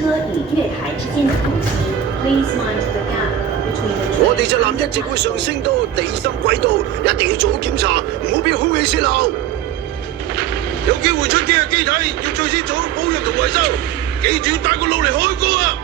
車與月台之間的空隙。Please mind the gap between the。我哋隻艦一直會上升到地心軌道，一定要做好檢查，唔好俾空氣泄漏。有機會出機嘅機體要最先做好保養同維修，記住要帶個路嚟開過啊！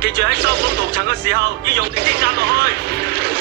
記住喺修補塗層嘅時候要用力啲壓落去，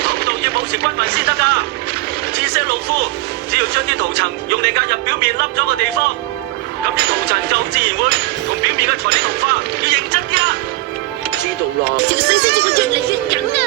厚度要保持均勻先得㗎。知識老夫，只要將啲塗層用力壓入表面凹咗嘅地方，咁啲塗層就自然會同表面嘅材料同化。要認真啲啊！知道啦。條繩繩住佢越嚟越緊啊！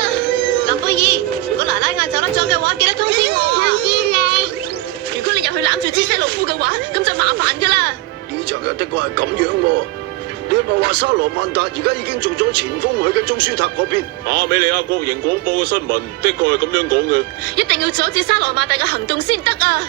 林貝爾，如果奶奶嗌走甩咗嘅話，記得通知我啊！通知你。如果你入去攬住知識老夫嘅話，咁就麻煩㗎啦。呢隻嘅的確係咁樣喎。你係咪話沙羅曼達而家已經做咗前鋒去緊中樞塔嗰邊？亞美利亞國營廣播嘅新聞的確係咁樣講嘅。一定要阻止沙羅曼達嘅行動先得啊！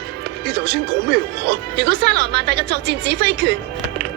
你頭先講咩話？如果沙羅曼達嘅作戰指揮權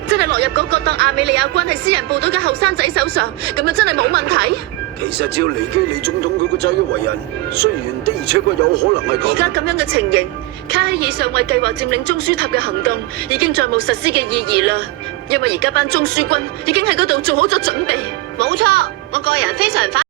真係落入嗰個當亞美利亞軍係私人部隊嘅後生仔手上，咁樣真係冇問題。其實只要尼基利總統佢個仔嘅為人，雖然的而且確有可能係咁。而家咁樣嘅情形，卡希爾上尉計劃佔領中樞塔嘅行動已經再冇實施嘅意義啦，因為而家班中樞軍已經喺嗰度做好咗準備。冇錯，我個人非常反